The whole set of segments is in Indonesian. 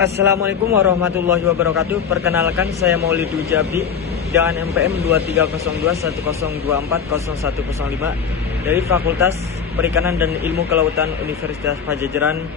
Assalamualaikum warahmatullahi wabarakatuh. Perkenalkan, saya Maulidu Jabdi dengan MPM 230210240105 dari Fakultas Perikanan dan Ilmu Kelautan Universitas Padjadjaran,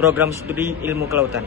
Program Studi Ilmu Kelautan.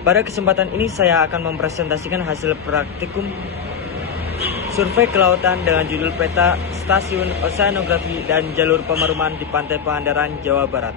Pada kesempatan ini saya akan mempresentasikan hasil praktikum survei kelautan dengan judul Peta Stasiun Oseanografi dan Jalur Pemeruman di Pantai Pangandaran, Jawa Barat.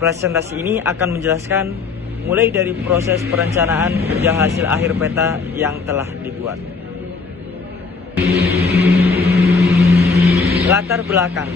Presentasi ini akan menjelaskan mulai dari proses perencanaan hingga hasil akhir peta yang telah dibuat. Latar belakang.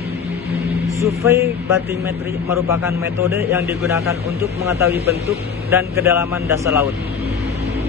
Survei batimetri merupakan metode yang digunakan untuk mengetahui bentuk dan kedalaman dasar laut.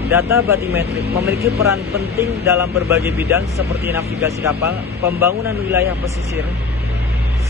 Data batimetri memiliki peran penting dalam berbagai bidang seperti navigasi kapal, pembangunan wilayah pesisir,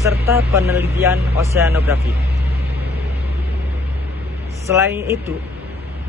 serta penelitian oseanografi. Selain itu,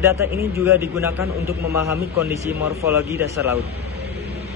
data ini juga digunakan untuk memahami kondisi morfologi dasar laut.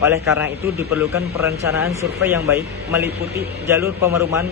Oleh karena itu, diperlukan perencanaan survei yang baik, meliputi jalur pemeruman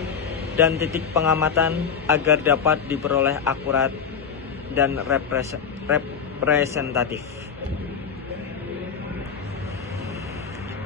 dan titik pengamatan agar dapat diperoleh akurat dan representatif.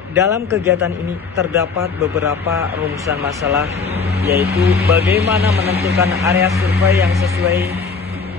Dalam kegiatan ini terdapat beberapa rumusan masalah, yaitu bagaimana menentukan area survei yang sesuai,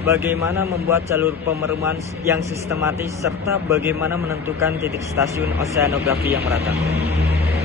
bagaimana membuat jalur pemeruman yang sistematis, serta bagaimana menentukan titik stasiun oseanografi yang merata.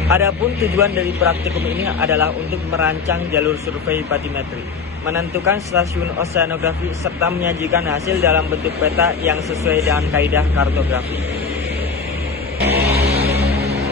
Adapun tujuan dari praktikum ini adalah untuk merancang jalur survei batimetri, menentukan stasiun oseanografi, serta menyajikan hasil dalam bentuk peta yang sesuai dengan kaidah kartografi.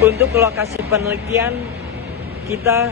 Untuk lokasi penelitian, kita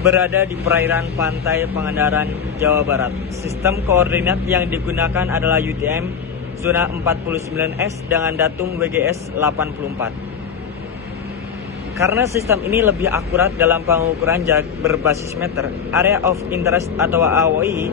berada di perairan pantai Pangandaran, Jawa Barat. Sistem koordinat yang digunakan adalah UTM zona 49S dengan datum WGS 84. Karena sistem ini lebih akurat dalam pengukuran jarak berbasis meter, Area of Interest atau AOI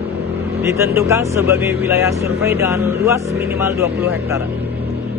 ditentukan sebagai wilayah survei dengan luas minimal 20 hektar.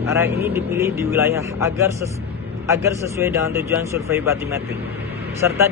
Area ini dipilih di wilayah agar sesuai dengan tujuan survei batimetri, serta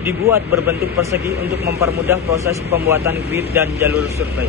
dibuat berbentuk persegi untuk mempermudah proses pembuatan grid dan jalur survei.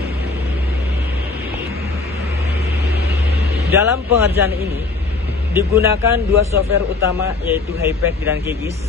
Dalam pengerjaan ini digunakan dua software utama, yaitu HYPACK dan QGIS.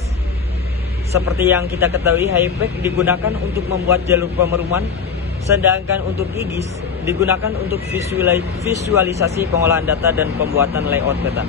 Seperti yang kita ketahui, HYPACK digunakan untuk membuat jalur pemeruman, sedangkan untuk QGIS digunakan untuk visualisasi pengolahan data dan pembuatan layout peta.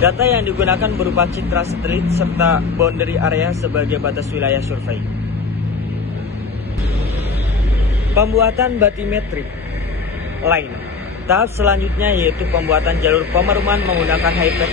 Data yang digunakan berupa citra satelit serta boundary area sebagai batas wilayah survei. Pembuatan batimetri line. Tahap selanjutnya yaitu pembuatan jalur pemeruman menggunakan HYPACK.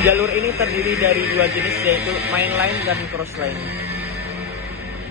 Jalur ini terdiri dari dua jenis, yaitu mainline dan crossline.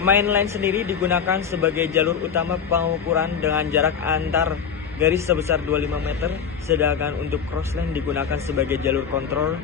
Mainline sendiri digunakan sebagai jalur utama pengukuran dengan jarak antar garis sebesar 25 meter, sedangkan untuk crossline digunakan sebagai jalur kontrol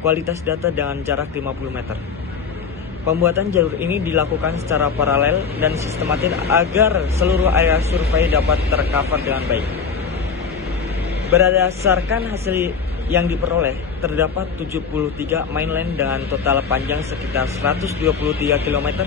kualitas data dengan jarak 50 meter. Pembuatan jalur ini dilakukan secara paralel dan sistematis agar seluruh area survei dapat tercover dengan baik. Berdasarkan hasil yang diperoleh, terdapat 73 mainline dengan total panjang sekitar 123 km,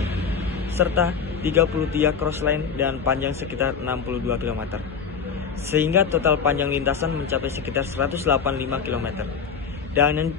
serta 33 crossline dengan panjang sekitar 62 km. Sehingga total panjang lintasan mencapai sekitar 185 km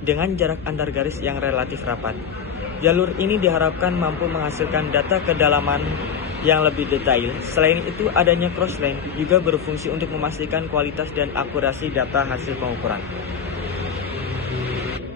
dengan jarak antar garis yang relatif rapat. Jalur ini diharapkan mampu menghasilkan data kedalaman yang lebih detail. Selain itu, adanya crossline juga berfungsi untuk memastikan kualitas dan akurasi data hasil pengukuran.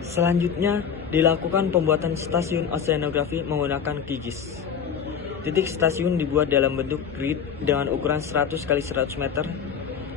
Selanjutnya dilakukan pembuatan stasiun oseanografi menggunakan QGIS. Titik stasiun dibuat dalam bentuk grid dengan ukuran 100 x 100 meter.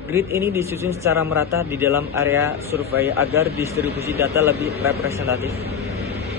Grid ini disusun secara merata di dalam area survei agar distribusi data lebih representatif.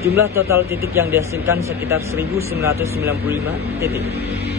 Jumlah total titik yang dihasilkan sekitar 1995 titik,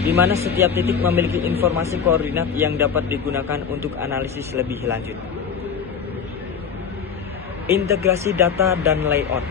di mana setiap titik memiliki informasi koordinat yang dapat digunakan untuk analisis lebih lanjut. Integrasi data dan layout.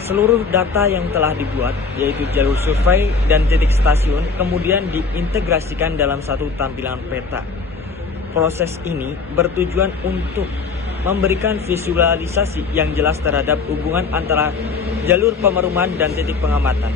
Seluruh data yang telah dibuat, yaitu jalur survei dan titik stasiun, kemudian diintegrasikan dalam satu tampilan peta. Proses ini bertujuan untuk memberikan visualisasi yang jelas terhadap hubungan antara jalur pemeruman dan titik pengamatan.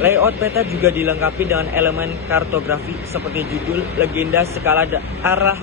Layout peta juga dilengkapi dengan elemen kartografi seperti judul, legenda, skala arah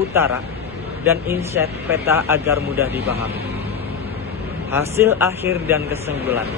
utara, dan insight peta agar mudah dipahami. Hasil akhir dan kesimpulan.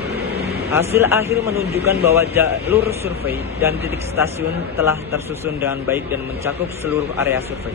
Hasil akhir menunjukkan bahwa jalur survei dan titik stasiun telah tersusun dengan baik dan mencakup seluruh area survei.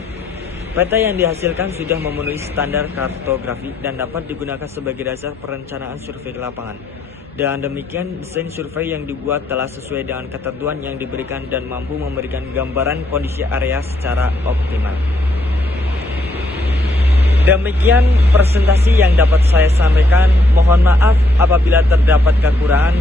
Peta yang dihasilkan sudah memenuhi standar kartografi dan dapat digunakan sebagai dasar perencanaan survei lapangan. Dengan demikian, desain survei yang dibuat telah sesuai dengan ketentuan yang diberikan dan mampu memberikan gambaran kondisi area secara optimal. Demikian presentasi yang dapat saya sampaikan. Mohon maaf apabila terdapat kekurangan.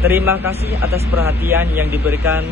Terima kasih atas perhatian yang diberikan.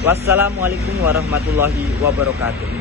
Wassalamualaikum warahmatullahi wabarakatuh.